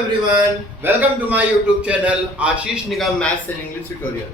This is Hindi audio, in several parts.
everyone, welcome to my YouTube channel Ashish Nigam maths and English tutorial.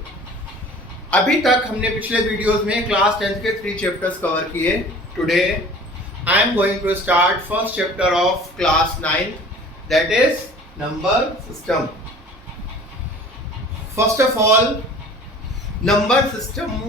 अभी तक हमने पिछले वीडियोस में क्लास 10th के 3 चैप्टर्स कवर किए। Today I am going to start first chapter of class 9 that is number system. First of all number system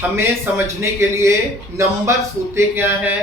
हमें समझने के लिए नंबर्स होते क्या हैं,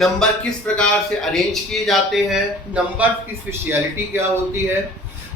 नंबर किस प्रकार से अरेंज किए जाते हैं, नंबर की स्पेशलिटी क्या होती है,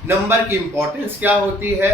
नंबर की इंपॉर्टेंस क्या होती है,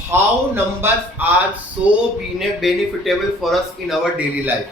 how numbers are so benefitable for us in our daily life,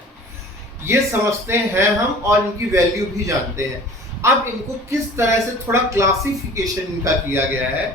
ये समझते हैं हम और इनकी वैल्यू भी जानते हैं। अब इनको किस तरह से थोड़ा क्लासिफिकेशन इनका किया गया है,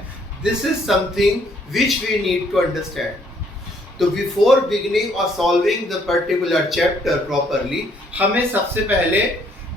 this is something which we need to understand. तो बिफोर बिगिनिंग और solving the particular chapter properly हमें सबसे पहले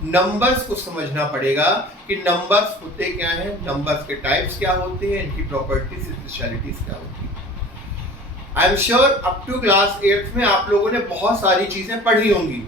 नंबर्स को समझना पड़ेगा कि नंबर्स होते क्या हैं, नंबर्स के टाइप्स क्या होते हैं, इनकी प्रॉपर्टीज स्पेशलिटीज क्या होती है। I am sure up to class 8th में आप लोगों ने बहुत सारी चीजें पढ़ी होंगी।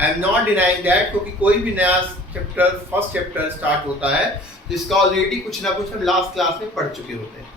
I am not denying that, क्योंकि कोई भी नया चैप्टर फर्स्ट चैप्टर स्टार्ट होता है जिसका ऑलरेडी कुछ ना कुछ हम लास्ट क्लास में पढ़ चुके होते हैं।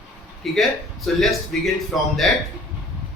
ठीक है, so let's begin from that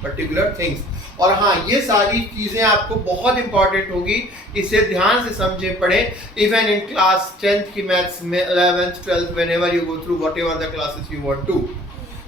particular things. और हाँ, ये सारी चीजें आपको बहुत इंपॉर्टेंट होगी, इसे ध्यान से समझे पढ़ें। इवन इन क्लास 10th की मैथ्स में 11th 12th whenever you go through whatever the classes you want to,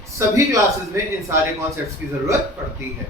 सभी क्लासेस में इन सारे कॉन्सेप्ट्स की जरूरत पड़ती है।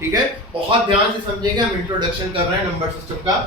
ठीक है, बहुत ध्यान से समझेंगे। हम इंट्रोडक्शन कर रहे हैं नंबर सिस्टम का।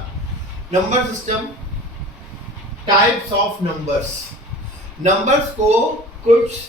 Number system, types of numbers. Numbers को कुछ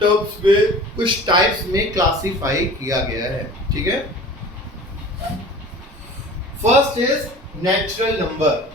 टर्म्स में, कुछ टाइप्स में क्लासिफाई किया गया है। ठीक है, first is natural number.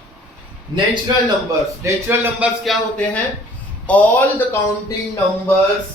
Natural numbers क्या होते हैं? All the counting numbers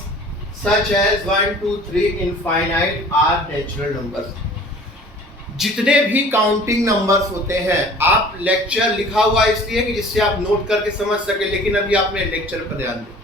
such as 1 2 3 infinite are natural numbers. जितने भी काउंटिंग नंबर्स होते हैं, आप लेक्चर लिखा हुआ इसलिए कि जिससे आप नोट करके समझ सके, लेकिन अभी आपने लेक्चर पर ध्यान दें।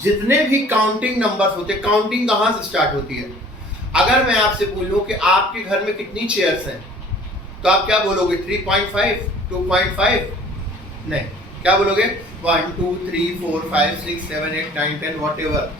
जितने भी काउंटिंग नंबर्स होते हैं, काउंटिंग कहां से स्टार्ट होती है? अगर मैं आपसे बोलूं कि आपके घर में कितनी चेयर्स हैं, तो आप क्या बोलोगे? 3.5, 2.5? नहीं, क्या बोलोगे? 1 2 3 4 5 6 7 8 9 10 व्हाटएवर।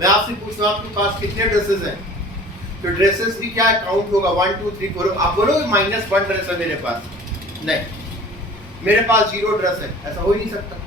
मैं आपसे पूछ रहा हूं आपके पास कितने ड्रेसेस हैं, तो ड्रेसेस भी क्या काउंट होगा? 1 2 3 4। आप बोलोगे -1 ड्रेस है मेरे पास। नहीं, मेरे पास 0 ड्रेस है, ऐसा हो ही नहीं सकता।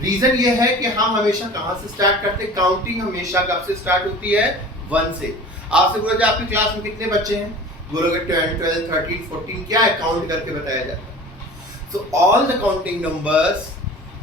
रीजन ये है कि हम हमेशा कहां से स्टार्ट करते हैं? काउंटिंग हमेशा कब से स्टार्ट होती है? 1 से। आपसे बोलोगे आपकी क्लास में कितने बच्चे हैं, बोलोगे 10 12 13 14, क्या है? काउंट करके बताया जाता है। So all the counting numbers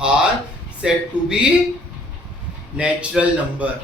are said to be natural number.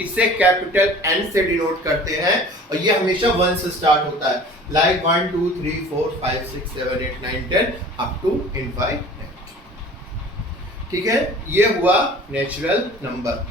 इसे कैपिटल N से डिनोट करते हैं और ये हमेशा 1 से स्टार्ट होता है, लाइक 1 2 3 4 5 6 7 8 9 10 अप टू इनफाइनाइट। ठीक है, ये हुआ नेचुरल नंबर।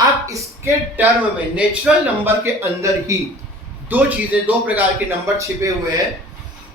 अब इसके टर्म में नेचुरल नंबर के अंदर ही दो चीजें, दो प्रकार के नंबर छिपे हुए हैं,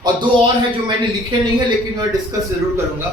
और दो और हैं जो मैंने लिखे नहीं है लेकिन मैं डिस्कस जरूर करूंगा।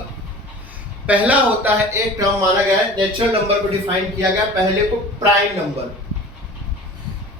पहला होता है, एक टर्म माना गया है, नेचुरल नंबर को डिफाइन किया गया पहले को प्राइम नंबर।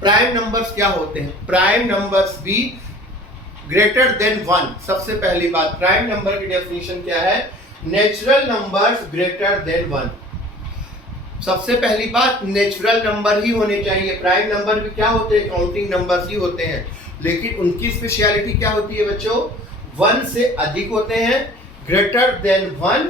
प्राइम नंबर्स क्या होते हैं? Prime numbers be greater than 1। सबसे पहली बात, प्राइम नंबर की डेफिनेशन क्या है? Natural numbers greater than 1। सबसे पहली बात, नेचुरल नंबर ही होने चाहिए। प्राइम नंबर भी क्या होते हैं? काउंटिंग नंबर्स ही होते हैं, लेकिन उनकी स्पेशलिटी क्या होती है बच्चों? 1 से अधिक होते हैं, greater than 1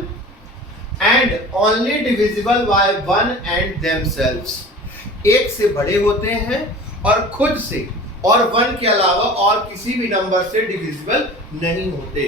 and only divisible by 1 and themselves. एक से बड़े होते हैं और खुद से, और 1 के अलावा और किसी भी नंबर से डिविजिबल नहीं होते।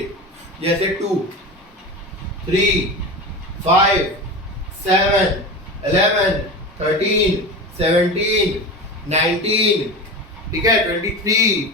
जैसे 2 3 5 7 11 13 17 19, ठीक है, 23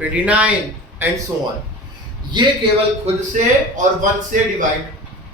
29 एंड सो ऑन। ये केवल खुद से और 1 से डिवाइड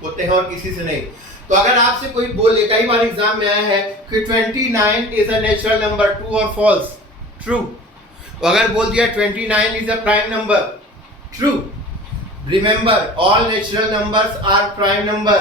होते हैं और किसी से नहीं। तो अगर आपसे कोई बोले, कई बार एग्जाम में आया है कि 29 is a natural number, true और फॉल्स? ट्रू। अगर बोल दिया 29 is a prime number, true. Remember, all natural numbers are prime number.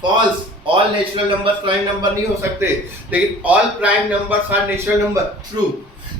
False. All natural numbers prime number नहीं हो सकते, लेकिन all prime numbers are natural number. True.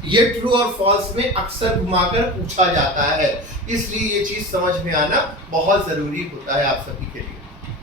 ये ट्रू और फॉल्स में अक्सर घुमाकर पूछा जाता है, इसलिए ये चीज समझ में आना बहुत जरूरी होता है आप सभी के लिए।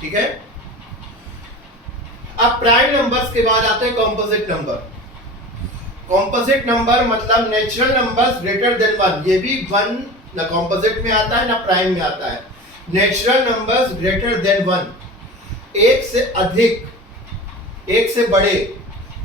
ठीक है, अब प्राइम नंबर्स के बाद आते हैं कॉम्पोजिट नंबर। कॉम्पोजिट नंबर मतलब नेचुरल नंबर्स ग्रेटर देन 1। ये भी 1 ना कॉम्पोजिट में आता है ना प्राइम में आता है। नेचुरल नंबर्स ग्रेटर देन 1, एक से अधिक, एक से बड़े,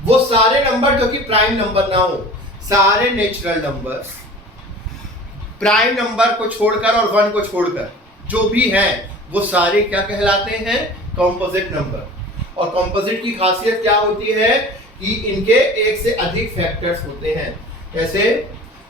वो सारे नंबर जो कि प्राइम नंबर ना हो, सारे नेचुरल नंबर्स प्राइम नंबर को छोड़कर और 1 को छोड़कर जो भी हैं वो सारे क्या कहलाते हैं? Composite number. और कॉम्पोजिट की खासियत क्या होती है कि इनके एक से अधिक फैक्टर्स होते हैं। जैसे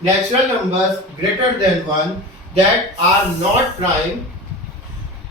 natural numbers greater than 1 that are not prime,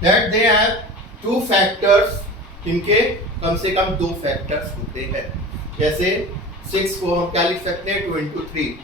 that they have 2 factors, इनके कम से कम 2 फैक्टर्स होते हैं। जैसे 6 को हम क्या लिख सकते हैं? 2 into 3।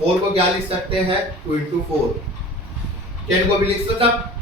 4 को क्या लिख सकते हैं? 2 into 4। 10 को भी लिख सकते हैं।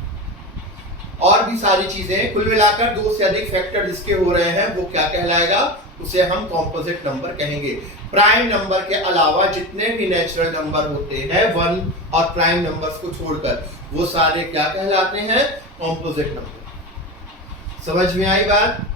और भी सारी चीजें, कुल मिलाकर 2 से अधिक फैक्टर जिसके हो रहे हैं वो क्या कहलाएगा? उसे हम कॉम्पोजिट नंबर कहेंगे। प्राइम नंबर के अलावा जितने भी नेचुरल नंबर होते हैं 1 और प्राइम नंबर्स को छोड़कर, वो सारे क्या कहलाते हैं? Composite number. समझ में आई बात?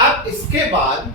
अब इसके बाद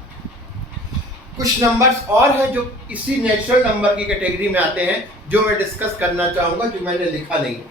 कुछ नंबर्स और हैं जो इसी नेचुरल नंबर की कैटेगरी में आते हैं, जो मैं डिस्कस करना चाहूंगा, जो मैंने लिखा नहीं।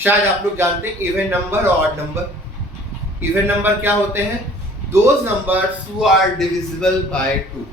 शायद आप लोग जानते हैं इवन नंबर और ऑड नंबर। इवन नंबर क्या होते हैं? Those numbers who are divisible by 2।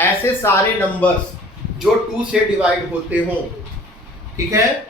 ऐसे सारे नंबर्स जो 2 से डिवाइड होते हों, ठीक है,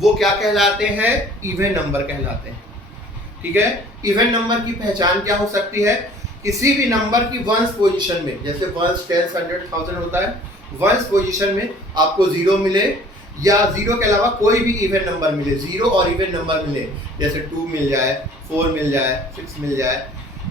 वो क्या कहलाते हैं? इवन नंबर कहलाते हैं। ठीक है, इवन नंबर की पहचान क्या हो सकती है? किसी भी नंबर की वंस पोजीशन में, जैसे वंस 10 100 1000 होता है, वंस पोजीशन में आपको 0 मिले या 0 के अलावा कोई भी इवन नंबर मिले, 0 और इवन नंबर मिले, जैसे 2 मिल जाए, 4 मिल जाए, 6 मिल जाए,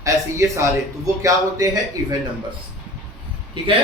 ऐसे ये सारे, तो वो क्या होते हैं? Even numbers. ठीक है,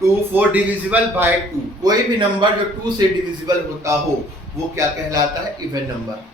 2 4 डिविजिबल बाय 2, कोई भी नंबर जो 2 से डिविजिबल होता हो वो क्या कहलाता है? Even number.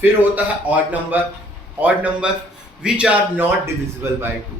फिर होता है odd number. Odd number which are not divisible by 2।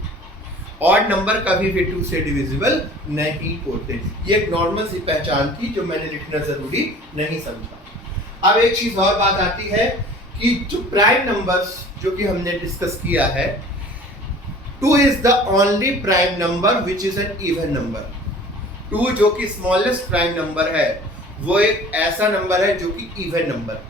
Odd number कभी भी 2 से डिविजिबल नहीं होते। ये एक नॉर्मल सी पहचान थी जो मैंने लिखना जरूरी नहीं समझा। अब एक चीज और बात आती है कि जो प्राइम नंबर्स जो कि हमने डिस्कस किया है, 2 is the only prime number which is an even number. 2 जो कि स्मॉलेस्ट प्राइम नंबर है, वो एक ऐसा नंबर है जो कि इवन नंबर।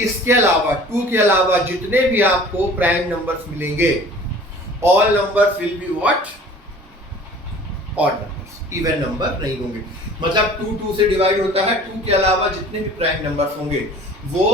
इसके अलावा 2 के अलावा जितने भी आपको प्राइम नंबर्स मिलेंगे, all numbers will be what? Odd numbers, even number नहीं होंगे। मतलब 2 से डिवाइड होता है, 2 के अलावा जितने भी प्राइम नंबर्स होंगे वो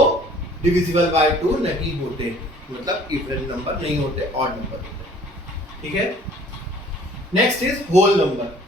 डिविजिबल बाय 2 नहीं होते, मतलब इवन नंबर नहीं होते, ऑड नंबर होते। ठीक है, next is whole number.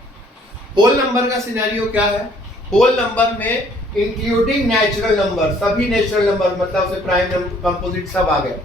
Whole number का सिनेरियो क्या है? होल नंबर में इंक्लूडिंग नेचुरल नंबर, सभी नेचुरल नंबर, मतलब उसे प्राइम नंबर, कंपोजिट सब आ गए,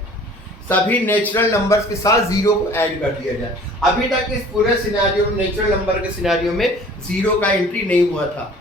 सभी नेचुरल नंबर्स के साथ 0 को ऐड कर दिया जाए। अभी तक इस पूरे सिनेरियो में, नेचुरल नंबर के सिनेरियो में 0 का एंट्री नहीं हुआ था,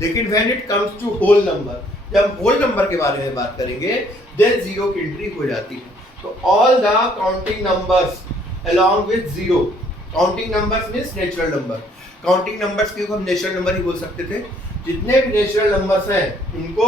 लेकिन when it comes to whole number, जब होल नंबर के बारे में बात करेंगे, देन 0 की एंट्री हो जाती है। तो all the counting numbers along with 0, counting numbers means natural number. Counting numbers को हम नेचुरल नंबर ही बोल सकते थे। जितने भी नेचुरल नंबर्स हैं उनको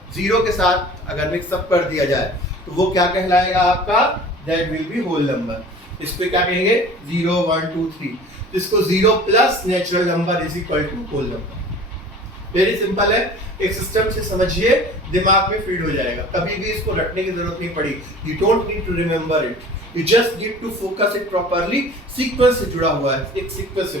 0 के साथ अगर मिक्सअप कर दिया जाए तो वो क्या कहलाएगा आपका? That will be whole number. इसको क्या कहेंगे? 0 1 2 3, जिसको 0 plus natural number is equal to whole number. Very simple है, एक सिस्टम से समझिए, दिमाग में फीड हो जाएगा, कभी भी इसको रटने की जरूरत नहीं पड़ी। You don't need to remember it, you just need to focus it properly. Sequence से जुड़ा हुआ है, एक सीक्वेंस से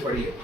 पढ़िए।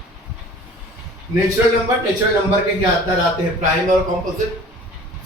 नेचुरल नंबर के ही अंदर आते हैं प्राइम और कंपोजिट,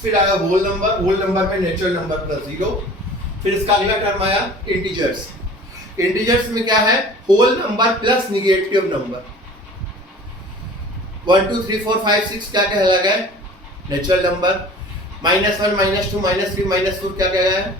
फिर आया होल नंबर, होल नंबर में नेचुरल नंबर प्लस 0, फिर इसका अगला टर्म आया इंटीजर्स। इंटीजर्स में क्या है? Whole number plus negative number. 1 2 3 4 5 6 क्या कहला गया? Natural number. -1 -2 -3 -4 क्या कहला है?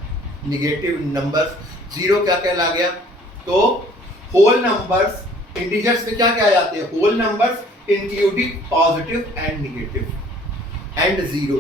Negative number. 0 क्या कहला गया? तो होल नंबर्स इंटीजर्स में क्या क्या आते हैं? Whole numbers including positive and negative and 0।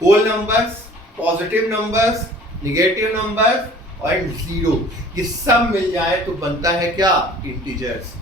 Whole numbers, positive numbers, negative numbers और 0, ये सब मिल जाए तो बनता है क्या? इंटीजर्स।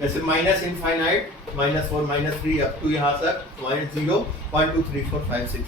जैसे माइनस इनफाइनाइट, -4 -3 अप टू यहाँ तक -0 1 2 3 4 5 6।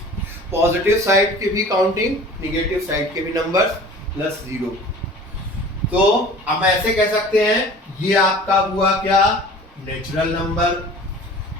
पॉजिटिव साइड के भी काउंटिंग, नेगेटिव साइड के भी नंबर्स प्लस 0। तो हम ऐसे कह सकते हैं ये आपका हुआ क्या, नेचुरल नंबर,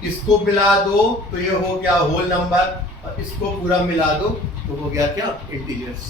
इसको मिला दो तो ये हो गया होल नंबर, और इसको पूरा मिला दो तो हो गया क्या, इंटीजर्स।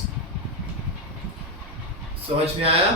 समझ में आया?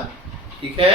ठीक है,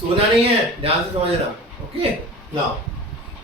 सोना नहीं है, ध्यान से समझना। ओके, नाउ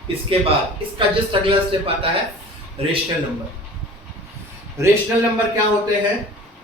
इसके बाद इसका जस्ट अगला स्टेप आता है रेशनल नंबर। रेशनल नंबर क्या होते हैं?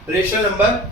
Rational number,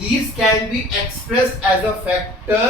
these can be expressed as a factor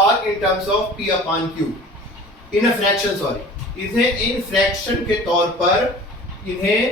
or in terms of p upon q in a fraction, sorry, इन्हें इन फ्रैक्शन के तौर पर इन्हें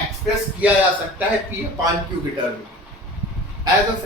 एक्सप्रेस किया जा सकता है p upon q के टर्म में एज अ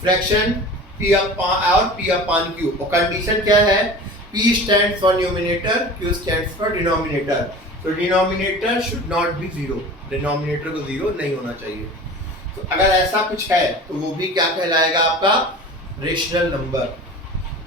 फ्रैक्शन p और p upon q। और कंडीशन क्या है? p stands for numerator, q stands for denominator, तो denominator should not be zero, denominator को जीरो नहीं होना चाहिए। तो अगर ऐसा कुछ है तो वो भी क्या कहलाएगा आपका, रेशनल नंबर।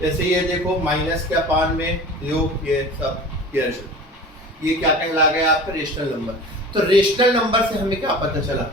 जैसे ये देखो माइनस के अपान में जो ये सब ये क्या कहला गया आपका, रेशनल नंबर। तो रेशनल नंबर से हमें क्या पता चला?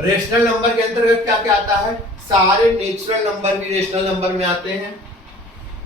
रेशनल नंबर के अंतर्गत क्या क्या आता है? सारे नेचुरल नंबर भी रेशनल नंबर में आते हैं,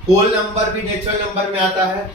होल नंबर भी नेचुरल नंबर में आता है,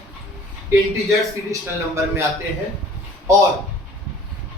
इंटीजर्स भी रेशनल नंबर में आते हैं, और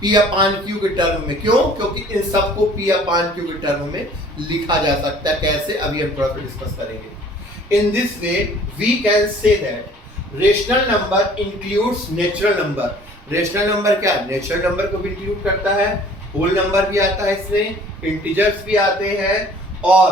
p अपान q के टर्म में। क्यों? क्योंकि इन सबको p अपान q के टर्म में लिखा जा सकता है। कैसे? अभी हम थोड़ा सा डिस्कस करेंगे। In this way we can say that rational number includes natural number. Rational number क्या, नेचुरल नंबर को भी इंक्लूड करता है, होल नंबर भी आता है इसमें, इंटीजर्स भी आते हैं, और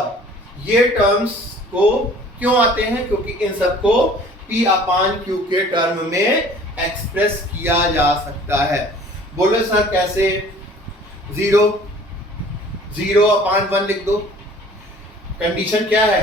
ये टर्म्स को क्यों आते हैं? क्योंकि इन सबको p अपान q के टर्म में एक्सप्रेस किया जा सकता है। बोलो सर कैसे? जीरो अपान 1 लिख दो। कंडीशन क्या है?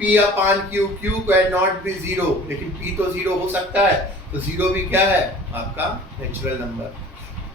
p upon q, q can not be zero, लेकिन p तो जीरो हो सकता है, तो जीरो भी क्या है आपका, नेचुरल नंबर।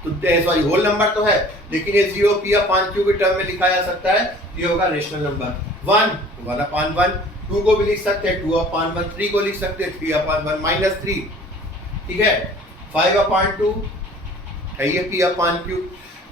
तो सॉरी होल नंबर तो है, लेकिन ये जीरो p अपान q के टर्म में लिखा जा सकता है, ये होगा रेशनल नंबर। 1 अपान 1, 2 को भी लिख सकते हैं 2 अपान 1, 3 को लिख सकते हैं 3 अपान 1 माइनस 3, ठीक है। 5 अपान 2 है ये p अपान q।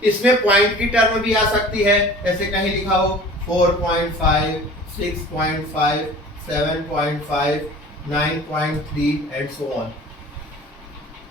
इसमें पॉइंट की टर्म भी आ सकती है, ऐसे कहीं लिखा हो 4.5, 6.5, 7.5, 9.3 एंड सो ऑन।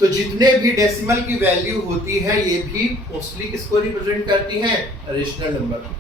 तो जितने भी डेसिमल की वैल्यू होती है ये भी मोस्टली किसको रिप्रेजेंट करती हैं, रेशनल नंबर।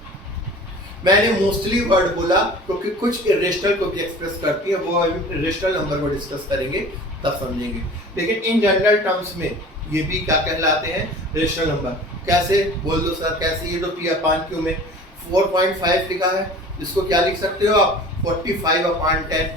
मैंने मोस्टली वर्ड बोला क्योंकि कुछ इरेशनल को भी एक्सप्रेस करती है, वो इरेशनल नंबर को डिस्कस करेंगे तब समझेंगे। लेकिन इन जनरल टर्म्स में ये भी क्या कहलाते हैं, रेशनल नंबर। कैसे? बोल दो सर कैसे? ये तो p अपान q में 4.5 लिखा है, इसको क्या लिख सकते हो आप, 45 अपान 10,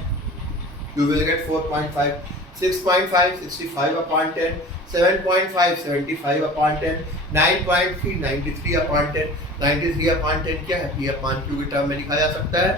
यू विल गेट 4.5। 6.5 65 अपान 10, 7.5 75 अपान 10, 9.3 93 अपान 10, 93 अपान 10 क्या है, p अपान q के टर्म में लिखा जा सकता है।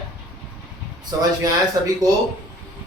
समझ में आया सभी को?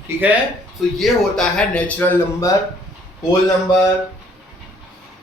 ठीक है। तो ये होता है नेचुरल नंबर, होल नंबर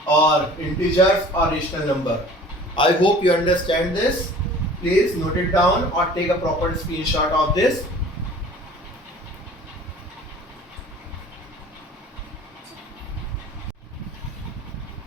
और इंटीजर्स और rational number. I hope you understand this. Please note it down और take a proper screenshot of this.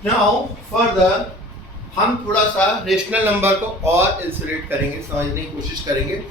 Now further हम थोड़ा सा रेशनल नंबर को और इल्यूस्ट्रेट करेंगे, समझने की कोशिश करेंगे।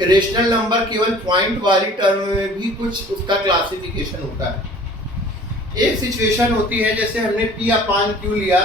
रेशनल नंबर केवल पॉइंट वाली टर्म में भी कुछ उसका क्लासिफिकेशन होता है। एक सिचुएशन होती है जैसे हमने p अपान q लिया,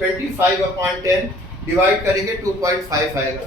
25 अपान 10 डिवाइड करेंगे 2.5 आएगा।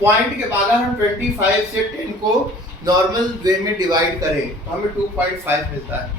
पॉइंट के बाद हम 25 से 10 को नॉर्मल वे में डिवाइड करें तो हमें 2.5 मिलता है।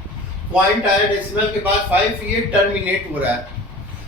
पॉइंट आया डेसिमल के बाद 5, ये टर्मिनेट हो रहा है।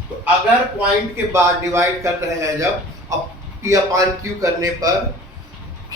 तो अगर पॉइंट के बाद डिवाइड कर रहे हैं, जब अब p अपान q करने पर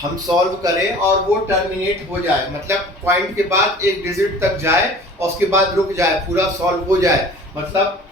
हम सॉल्व करें और वो टर्मिनेट हो जाए, मतलब पॉइंट के बाद एक डिजिट तक जाए और उसके बाद रुक जाए, पूरा सॉल्व हो जाए, मतलब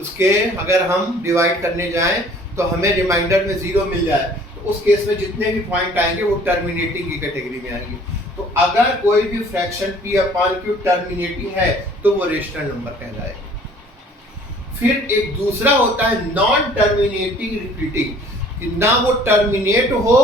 उसके अगर हम डिवाइड करने जाएं तो हमें रिमाइंडर में 0 मिल जाए, तो उस केस में जितने भी पॉइंट आएंगे वो टर्मिनेटिंग की कैटेगरी में आएंगे। तो अगर कोई भी fraction p upon q terminating है तो वो रेशनल नंबर कहलाएगा। फिर एक दूसरा होता है नॉन टर्मिनेटिंग रिपीटिंग, कि ना वो टर्मिनेट हो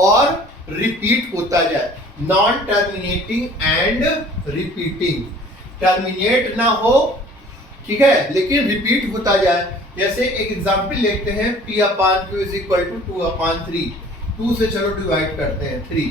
और रिपीट होता जाए। Non terminating and repeating, terminate ना हो, ठीक है, लेकिन रिपीट होता जाए। जैसे एक एग्जांपल लेते हैं, P upon Q is equal to 2 upon 3। 2 से चलो डिवाइड करते हैं 3,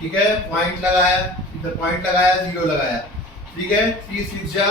ठीक है, पॉइंट लगाया, इधर पॉइंट लगाया, 0 लगाया, ठीक है, 3 6 जा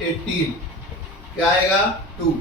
18, क्या आएगा 2,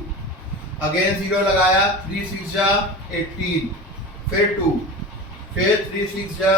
अगेन 0 लगाया, 3 6 जा 18, फिर 2, फिर 3 6 जा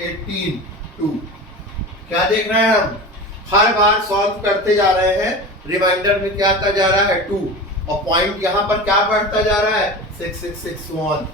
18 2। क्या देख रहे हैं हम, हर बार सॉल्व करते जा रहे हैं, रिमाइंडर में क्या आता जा रहा है 2, और पॉइंट यहाँ पर क्या बढ़ता जा रहा है 6 6 6 1।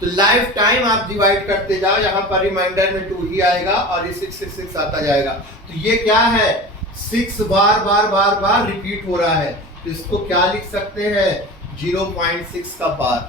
तो लाइफ टाइम आप डिवाइड करते जाओ, यहाँ पर रिमाइंडर में 2 ही आएगा और ये 6 6 6 आता जाएगा। तो ये क्या है, 6 बार बार बार बार रिपीट हो रहा है, तो इसको क्या लिख सकते हैं 0.6 का बार।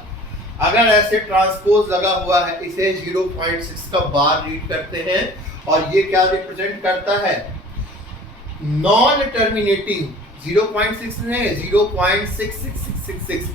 अगर ऐसे ट्रांसपोज लगा हुआ है, इसे 0.6 का बार रीड करते हैं, और ये क्या रिप्रेजेंट करता है, नॉन टर्मिनेटिंग, 0.6 नहीं 0.66666,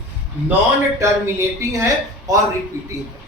नॉन टर्मिनेटिंग है और रिपीटिंग है।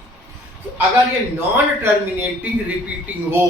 तो अगर ये नॉन टर्मिनेटिंग रिपीटिंग हो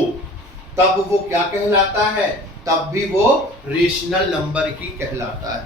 तब वो क्या कहलाता है, तब भी वो रेशनल नंबर ही कहलाता है।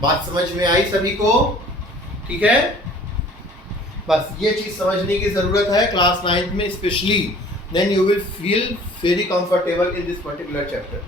बात समझ में आई सभी को, ठीक है। बस ये चीज समझने की जरूरत है क्लास 9th में specially, then you will feel very comfortable in this particular chapter,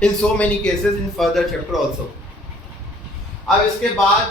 in so many cases in further chapter also। अब इसके बाद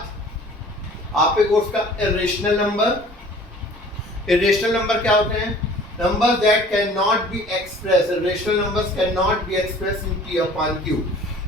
आपके कोर्स का इरेशनल नंबर। इरेशनल नंबर क्या होते हैं, numbers that can not be express, irrational numbers can not be express in P upon Q,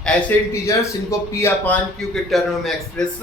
ऐसे इंटीजर्स जिनको P अपॉन Q के टर्म में एक्सप्रेस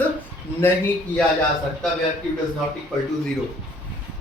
नहीं किया जा सकता, where Q does not equal to 0,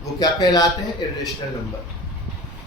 वो क्या कहलाते हैं इरेशनल नंबर।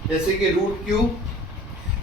जैसे कि रूट क्यू,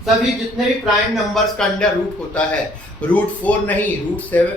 सभी जितने भी प्राइम नंबर्स का अंडर रूट होता है, रूट 4 नहीं, रूट 7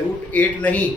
रूट 8 नहीं,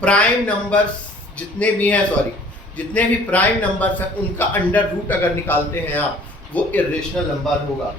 प्राइम नंबर्स जितने भी हैं, सॉरी जितने भी प्राइम नंबर्स हैं उनका अंडर रूट अगर निकालते हैं आप, वो इरेशनल नंबर होगा।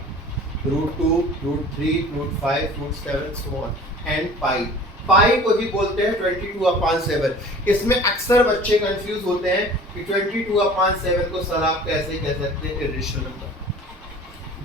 Root 2, root 3, root 5, root 7 so on and pi. Pi को भी बोलते हैं 22/7। इसमें अक्सर बच्चे कंफ्यूज होते हैं कि 22/7 को सर आप कैसे कह सकते हैं इरेशनल नंबर।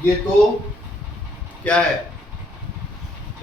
ये तो क्या है,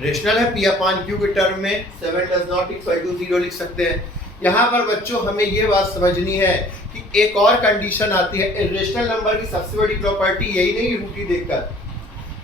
रेशनल है, P अपॉन Q के टर्म में 7 डज नॉट इक्वल टू 0 लिख सकते हैं। यहाँ पर बच्चों हमें ये बात समझनी है कि एक और कंडीशन आती है, इरेशनल नंबर की सबसे बड़ी प्रॉपर्टी यही नहीं रूट ही देखकर,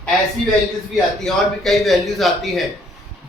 ऐसी वैल्यूज भी आती हैं, और भी कई वैल्यूज आती हैं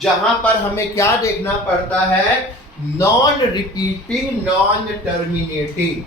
जहां पर हमें क्या देखना पड़ता है, non repeating, non terminating,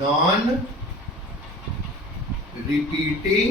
non repeating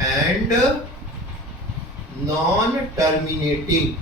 and non terminating.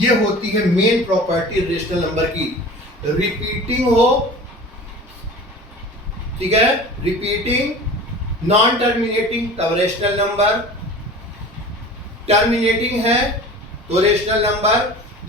ये होती है मेन प्रॉपर्टी रेशनल नंबर की। रिपीटिंग हो, ठीक है, रिपीटिंग, नॉन टर्मिनेटिंग तब रेशनल नंबर, टर्मिनेटिंग है तो रेशनल नंबर,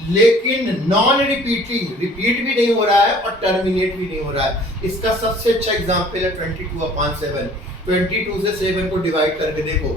लेकिन नॉन रिपीटिंग, रिपीट भी नहीं हो रहा है और टर्मिनेट भी नहीं हो रहा है। इसका सबसे अच्छा एग्जांपल है 22/7। 22 से 7 को डिवाइड करके देखो,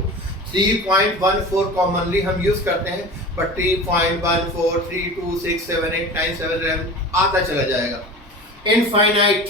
3.14 कॉमनली हम यूज करते हैं, बट 3.14, 3, 2, 6, 7, 8, 9, 7, 11 आता चला जाएगा, इनफाइनाइट,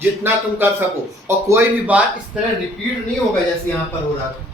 जितना तुम कर सको। और कोई भी बात इस तरह रिपीट नहीं होगा जैसे यहाँ पर हो रहा था।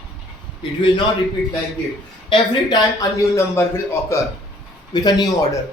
It will not repeat like this. Every time a new number will occur with a new order.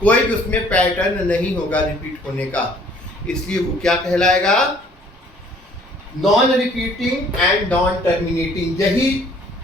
कोई भी उसमें पैटर्न नहीं होगा रिपीट होने का, इसलिए वो क्या कहलाएगा, non repeating and non terminating. यही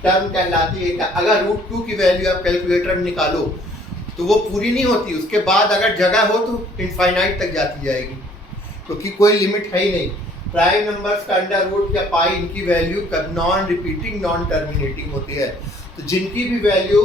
टर्म कहलाती है। अगर रूट 2 की वैल्यू आप कैलकुलेटर में निकालो तो वो पूरी नहीं होती, उसके बाद अगर जगह हो तो इनफाइनाइट तक जाती जाएगी, क्योंकि कोई लिमिट है ही नहीं। प्राइम नंबर्स का अंडर रूट या पाई, इनकी value non repeating, non terminating होती है। तो जिनकी भी value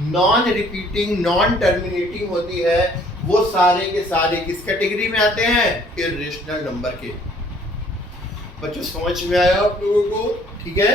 non repeating, non terminating होती है, वो सारे के सारे किस कैटेगरी में आते हैं, इरेशनल नंबर के। बच्चों समझ में आया आप लोगों को, ठीक है।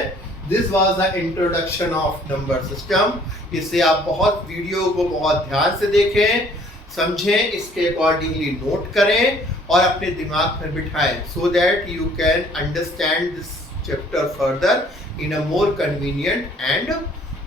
This was the introduction of number system. इससे आप बहुत वीडियो को बहुत ध्यान से देखें, समझें, इसके अकॉर्डिंगली नोट करें और अपने दिमाग में बिठाएं, so that you can understand this chapter further in a more convenient and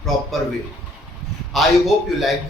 proper way. I hope you like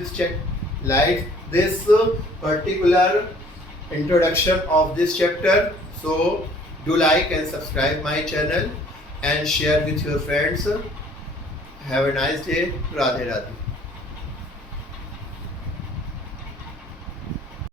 this particular introduction of this chapter. So Do like and subscribe my channel and share with your friends. Have a nice day. Radhe Radhe.